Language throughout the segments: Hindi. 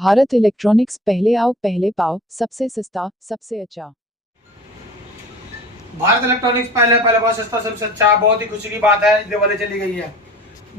भारत इलेक्ट्रॉनिक्स, पहले आओ पहले पाओ, सबसे सस्ता सबसे अच्छा। भारत इलेक्ट्रॉनिक्स पहले पहले बहुत सस्ता सबसे अच्छा। बहुत ही खुशी की बात है, दिवाली चली गई है,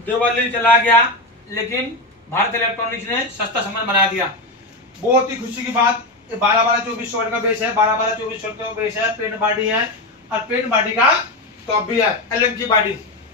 दिवाली चला गया, लेकिन भारत इलेक्ट्रॉनिक्स ने सस्ता सामान बना दिया। बहुत ही खुशी की बात। 12-12-24 का बेस है, 12-12-24 का बेस है, पेंट बॉडी है, और पेंट बॉडी का टॉप भी है एलन की बॉडी।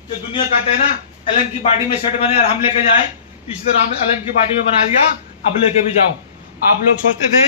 जो दुनिया कहते हैं ना एलन की बॉडी में सेट बने और हम लेके जाए, इसी तरह हमने एलन की बॉडी में बना दिया, अब लेके भी जाओ। आप लोग सोचते थे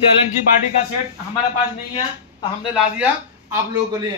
जो एलन की बॉडी का सेट हमारे पास नहीं है, तो हमने ला दिया आप लोगों के लिए।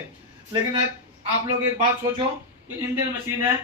लेकिन आप लोग एक बात सोचो कि इंडियन मशीन है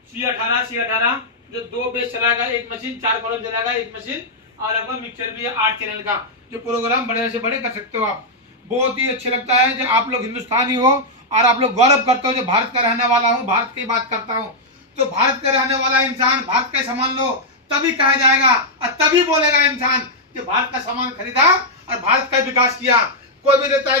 C18 जो 2 बेस चलाएगा, एक मशीन 4 कॉलम चलाएगा एक मशीन, और आपका मिक्सर भी है 8 चैनल का, जो प्रोग्राम बड़े से बड़े कर सकते हो आप। बहुत ही अच्छे लगता है जो आप लोग हिंदुस्तानी हो और आप लोग गौरव करते हो जो भारत का रहने वाला हूँ, भारत की बात करता हूँ। तो भारत का रहने वाला इंसान भारत का सामान लो तभी कहा जाएगा, और तभी बोलेगा इंसान कि भारत का सामान खरीदा और भारत का विकास किया। कोई भी लेता है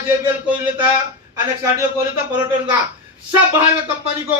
JBL, कोई लेता है एलेक्स ऑडियो, कोई लेता है प्रोटोन का, सब बाहर में कंपनी को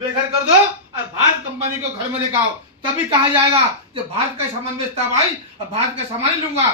बेघर कर दो और भारत कंपनी को घर में लेकर आओ, तभी कहा जाएगा जो भारत का सामान बेचता है भाई, और भारत का सामान ही लूंगा।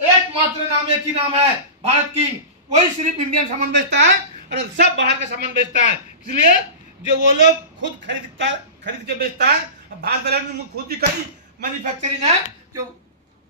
एकमात्र नाम, एक ही नाम है भारत किंग, वही सिर्फ इंडियन सामान बेचता है और सब बाहर का सामान बेचता है। इसलिए जो वो लोग खुद खरीद के बेचता है, भारत में खुद ही खरीद मैन्युफैक्चरिंग है जो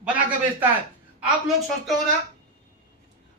बना के बेचता है। आप लोग सोचते हो ना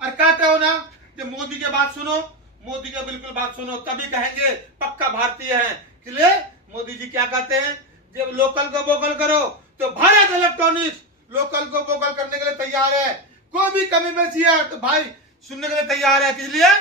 और कहते हो ना जो मोदी की बात सुनो, मोदी की बिल्कुल बात सुनो, तभी कहेंगे पक्का भारतीय है। इसलिए मोदी जी क्या कहते हैं, जब लोकल को वोकल करो, तो भारत इलेक्ट्रॉनिक्स लोकल को वोकल करने के लिए तैयार है। कोई भी कमी बेची है तो भाई सुनने के लिए तैयार है। इसलिए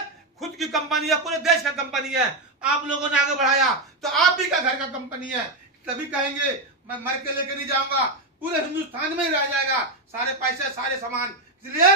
खुद की कंपनी है, पूरे देश का कंपनी है, आप लोगों ने आगे बढ़ाया तो आप भी का घर का कंपनी है, तभी कहेंगे मैं मर के लेके नहीं जाऊंगा, पूरे हिंदुस्तान में ही रह जाएगा सारे पैसे सारे सामान। इसलिए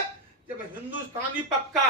जब हिंदुस्तानी पक्का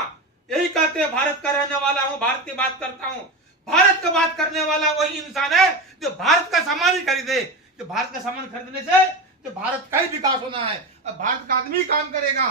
यही कहते हैं भारत का रहने वाला हूं, भारत की बात करता हूं। भारत का बात करने वाला वही इंसान है जो भारत का सामान ही खरीदे। जो भारत का सामान खरीदने से तो भारत का ही विकास होना है, और भारत का आदमी काम करेगा।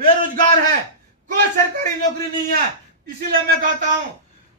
बेरोजगार है, कोई सरकारी नौकरी नहीं है, इसीलिए मैं कहता हूं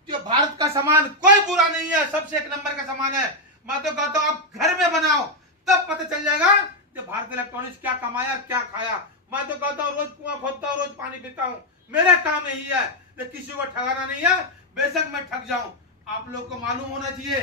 कि भारत का सामान कोई बुरा नहीं है, सबसे एक नंबर का सामान है। मैं तो कहता हूं आप घर में बनाओ, तब पता चल जाएगा कि भारत इलेक्ट्रॉनिक्स क्या कमाया क्या खाया। मैं तो कहता हूं रोज कुआं खोदता हूं, रोज पानी पीता हूं, मेरा काम यही है, तो किसी को ठगाना नहीं है, बेशक मैं ठग जाऊं। आप लोग को मालूम होना चाहिए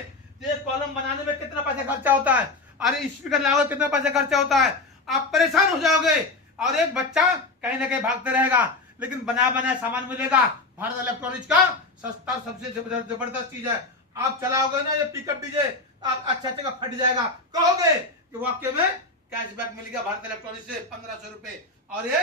एक कॉलम बनाने में कितना पैसा खर्चा होता है, अरे स्पीकर लाओगे कितना पैसा खर्चा होता है, आप परेशान हो जाओगे। और एक बच्चा कहीं ना कहीं भागते रहेगा, लेकिन बना बनाया सामान मिलेगा। भारत इलेक्ट्रॉनिक्स का सस्ता सबसे जबरदस्त चीज है। आप चलाओगे ना ये पिकअप डीजे, आप अच्छा अच्छा फट जाएगा, कहोगे कि वाकई में कैशबैक मिल गया भारत इलेक्ट्रॉनिक्स से 1500 रुपए, और ये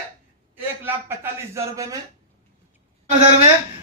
1,45,000 रुपए में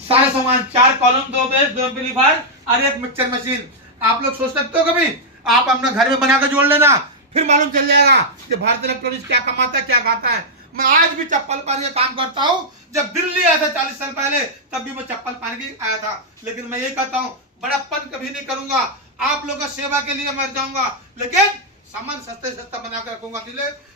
सारे सामान, 4 कॉलम, 2 बेस, 2 एम्पलीफायर और एक मिक्सर मशीन। आप लोग सोच सकते हो कभी आप अपना घर में बना कर जोड़ लेना, फिर मालूम चल जाएगा कि भारत इलेक्ट्रॉनिक्स क्या कमाता है क्या खाता है। मैं आज भी चप्पल पहन के काम करता हूँ, जब दिल्ली आया था 40 साल पहले तब भी मैं चप्पल पहन के आया था। लेकिन मैं ये कहता हूँ बड़प्पन कभी नहीं करूंगा, आप लोगों का सेवा के लिए मर जाऊंगा, लेकिन सामान सस्ते सस्ता बना कर रखूंगा। इसलिए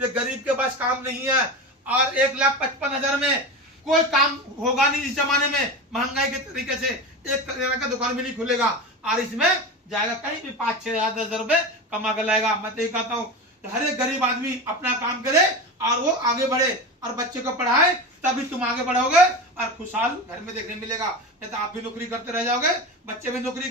जो गरीब के पास काम नहीं है और 1,55,000 में कोई काम होगा नहीं इस जमाने में, महंगाई के तरीके से एक किराना का दुकान भी नहीं खुलेगा, और इसमें जाएगा कहीं भी 5-6 हज़ार रुपए कमा कर लाएगा। मैं तो ये कहता हूँ हर एक गरीब आदमी अपना काम करे और वो आगे बढ़े और बच्चे को पढ़ाए, तभी तुम आगे बढ़ोगे और खुशहाल घर में देखने मिलेगा। नहीं तो आप भी नौकरी करते रह जाओगे, बच्चे भी नौकरी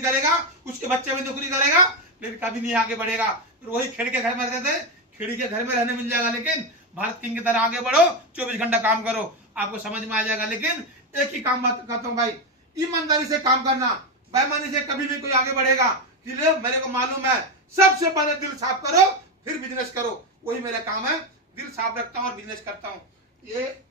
करेगा, उसके बच्चे भी नौकरी करेगा, लेकिन कभी नहीं आगे बढ़ेगा। फिर वही खेड़ के घर में रहते थे, खिड़ी के घर में रहने मिल जाएगा। लेकिन भारत किंग की तरह आगे बढ़ो, 24 घंटा काम करो, आपको समझ में आ जाएगा। लेकिन एक ही काम बात कहता हूँ भाई, ईमानदारी से काम करना, बेईमानी से कभी भी कोई आगे बढ़ेगा। इसलिए मेरे को मालूम है सबसे पहले दिल साफ करो फिर बिजनेस करो, वही मेरा काम है। दिल साफ रखता हूँ और बिजनेस करता हूँ। ये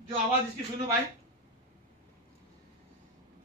जो आवाज इसकी सुनो भाई,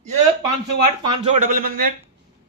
ये 500 वाट 500 डबल मैग्नेट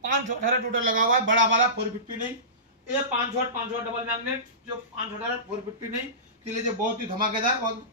518 टोटल लगा हुआ है, बड़ा वाला 450 नहीं। ये 500 वाट डबल मैग्नेट जो 518 450 नहीं। इसलिए जो बहुत ही धमाकेदार बहुत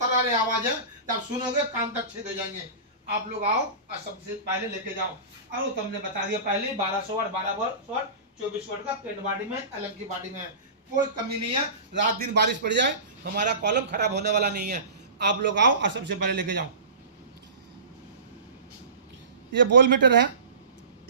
तरारे आवाज है, जब सुनोगे कान तक छेद हो जाएंगे। आप लोग आओ और सबसे पहले लेके जाओ। और वो तुमने बता दिया पहले 1200 वाट 1200 वाट 24 वाट का पेंट बॉडी में, अलग की बॉडी में कोई कमी नहीं है। रात दिन बारिश पड़ जाए हमारा कॉलम खराब होने वाला नहीं है। आप लोग आओ और सबसे पहले लेके जाओ। ये वोल्ट मीटर है,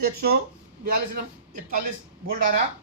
142 41 वोल्ट आ रहा।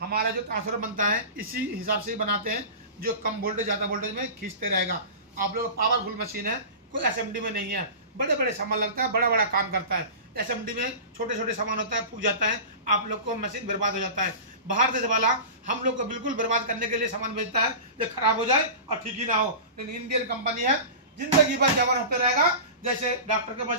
हमारा जो ट्रांसफर बनता है इसी हिसाब से ही बनाते हैं। जो कम वोल्टेज ज़्यादा वोल्टेज में खींचते रहेगा। आप लोग पावरफुल मशीन है, कोई एसएमडी में नहीं है, बड़े बड़े सामान लगता है, बड़ा बड़ा काम करता है। एसएमडी में छोटे छोटे सामान होता है, फूक जाता है, आप लोग को मशीन बर्बाद हो जाता है। बाहर देश वाला हम लोग को बिल्कुल बर्बाद करने के लिए सामान बेचता है, ये खराब हो जाए और ठीक ही ना हो। लेकिन इंडियन कंपनी है, जिंदगी भर जवान होते रहेगा। जैसे डॉक्टर के पास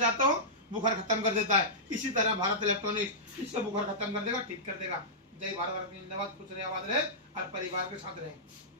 जाता हूँ, बुखार खत्म कर देता है, इसी तरह भारत इलेक्ट्रॉनिक्स इससे बुखार खत्म कर देगा, ठीक कर देगा। जय भारत, धन्यवाद, खुश रहे, आबाद रहे और परिवार के साथ रहे।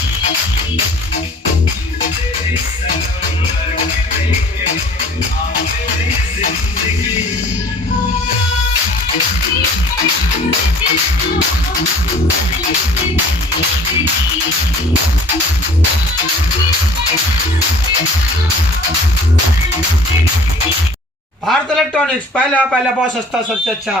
भारत इलेक्ट्रॉनिक्स पहला बहुत सस्ता, सबसे अच्छा।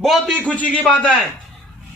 बहुत ही खुशी की बात है,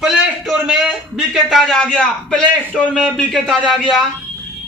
प्ले स्टोर में बीके ताज आ गया। प्ले स्टोर में बीके ताज आ गया।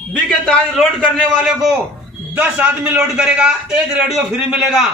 बीके ताज लोड करने वाले को 10 आदमी लोड करेगा, एक रेडियो फ्री मिलेगा।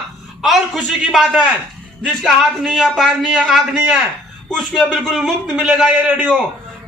और खुशी की बात है, जिसका हाथ नहीं है, पैर नहीं है, आंख नहीं है, उसको बिल्कुल मुफ्त मिलेगा ये रेडियो।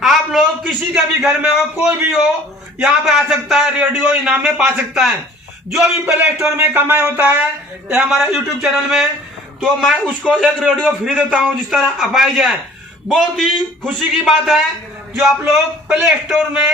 आप लोग किसी का भी घर में हो, कोई भी हो, यहाँ पे आ सकता है, रेडियो इनाम में पा सकता है। जो भी प्ले स्टोर में कमाई होता है ये हमारा यूट्यूब चैनल में, तो मैं उसको एक रेडियो फ्री देता हूँ, जिस तरह अपाई जाए। बहुत ही खुशी की बात है, जो आप लोग प्ले स्टोर में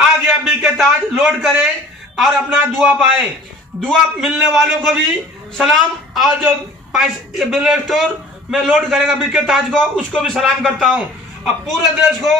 आ गया बीके ताज, लोड करें और अपना दुआ पाए। दुआ मिलने वालों को भी सलाम, और जो प्ले स्टोर में लोड करेगा बीके ताज को, उसको भी सलाम करता हूँ। अब पूरे देश को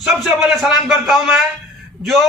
सबसे पहले सलाम करता हूँ मैं, जो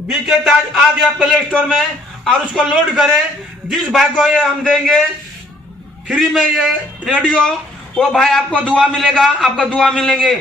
बीके ताज आ गया प्ले स्टोर में और उसको लोड करें। जिस भाई को ये हम देंगे फ्री में ये रेडियो, वो भाई आपको दुआ मिलेगा, आपको दुआ मिलेंगे।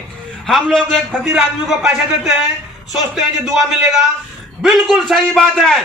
हम लोग एक फकीर आदमी को पैसे देते हैं, सोचते हैं कि दुआ मिलेगा। बिल्कुल सही बात है,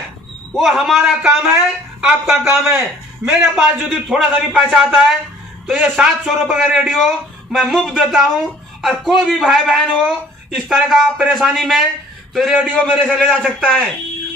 वो हमारा काम है, आपका काम है। मेरे पास यदि थोड़ा सा भी पैसा आता है तो ये 700 रुपए का रेडियो मैं मुफ्त देता हूँ। और कोई भी भाई बहन हो इस तरह का परेशानी में, तो रेडियो मेरे से ले जा सकता है,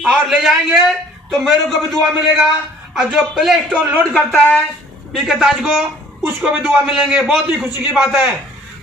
और ले जाएंगे तो मेरे को भी दुआ मिलेगा। और जो प्ले स्टोर लोड करता है बीके ताज को, उसको भी दुआ मिलेंगे। बहुत ही खुशी की बात है।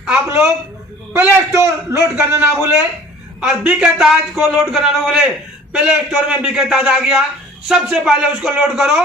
आप लोग प्ले स्टोर लोड करना ना भूले और बीके ताज को लोड करना ना भूले। प्ले स्टोर में बीके ताज आ गया, सबसे पहले उसको लोड करो,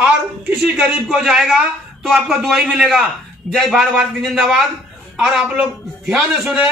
और किसी गरीब को जाएगा तो आपको दुआ ही मिलेगा। जय भारत की जिंदाबाद। और आप लोग ध्यान से सुने,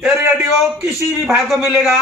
ये रेडियो किसी भी भाई को मिलेगा।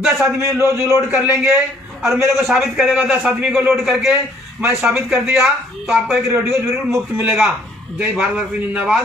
10 आदमी लोड कर लेंगे और मेरे को साबित करेगा, 10 आदमी को लोड करके मैं साबित कर दिया, तो आपको एक रेडियो जरूर मुफ्त मिलेगा। जय भारत की जिंदाबाद।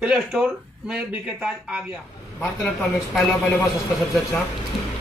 प्ले स्टोर में बीके ताज आ गया। भारत इलेक्ट्रॉनिक्स पहले बहुत सस्ता, सबसे अच्छा।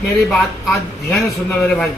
मेरी बात आज ध्यान से सुनना मेरे भाई।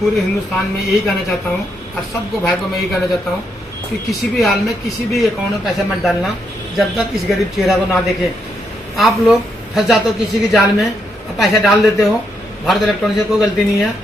पूरे हिंदुस्तान में यही कहना चाहता हूँ, और सबको भाई को मैं यही कहना चाहता हूँ कि किसी भी हाल में किसी भी अकाउंट में पैसा मत डालना, जब तक इस गरीब चेहरा को ना देखें। आप लोग फंस जाते हो किसी की जाल में और पैसा डाल देते हो। भारत इलेक्ट्रॉनिक्स से कोई गलती नहीं है,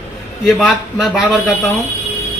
ये बात मैं बार बार कहता हूँ,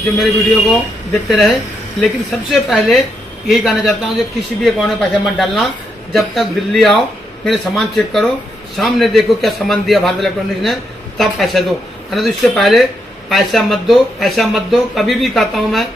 जो मेरे वीडियो को देखते रहे। लेकिन सबसे पहले यही कहना चाहता हूँ, जब किसी भी अकाउंट में पैसा मत डालना, जब तक दिल्ली आओ, मेरे सामान चेक करो, सामने देखो क्या सामान दिया भारत इलेक्ट्रॉनिक्स ने, तब पैसा दो। तो इससे पहले पैसा मत दो, पैसा मत दो। कभी भी कहता हूँ मैं,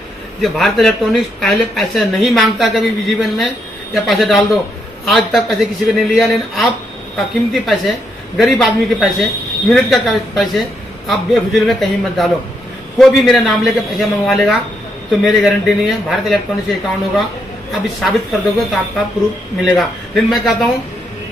जो भारत इलेक्ट्रॉनिक्स पहले पैसा नहीं मांगता कभी भी जीवन में, या पैसे डाल दो। आज तक पैसे किसी को नहीं लिया, लेकिन आपका कीमती पैसे, गरीब आदमी के पैसे, मेहनत का पैसे आप बेफिजूल में कहीं मत डालो। कोई भी मेरा नाम लेकर पैसे मंगवा लेगा तो मेरी गारंटी नहीं है, भारत इलेक्ट्रॉनिक्स से अकाउंट होगा, आप साबित कर दोगे तो आपका प्रूफ मिलेगा। लेकिन मैं कहता हूँ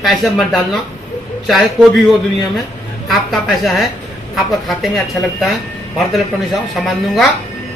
पैसे मत डालना, चाहे कोई भी हो दुनिया में। आपका पैसा है, आपका खाते में अच्छा लगता है, भारत इलेक्ट्रॉनिक्स से सामान दूंगा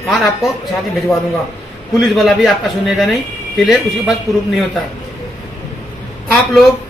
और आपको साथ ही भिजवा दूंगा। पुलिस वाला भी आपका सुनेगा नहीं, क्लियर, उसके पास प्रूफ नहीं होता है। आप लोग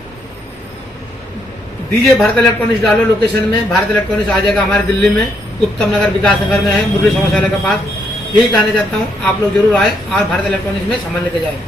डीजे भारत इलेक्ट्रॉनिक्स डालो लोकेशन में, भारत इलेक्ट्रॉनिक्स आ जाएगा हमारे दिल्ली में, उत्तम नगर विकास नगर में है, मुरली समोसाला के पास। यही कहना चाहता हूँ, आप लोग जरूर आए और भारत इलेक्ट्रॉनिक्स में सामान लेके जाए।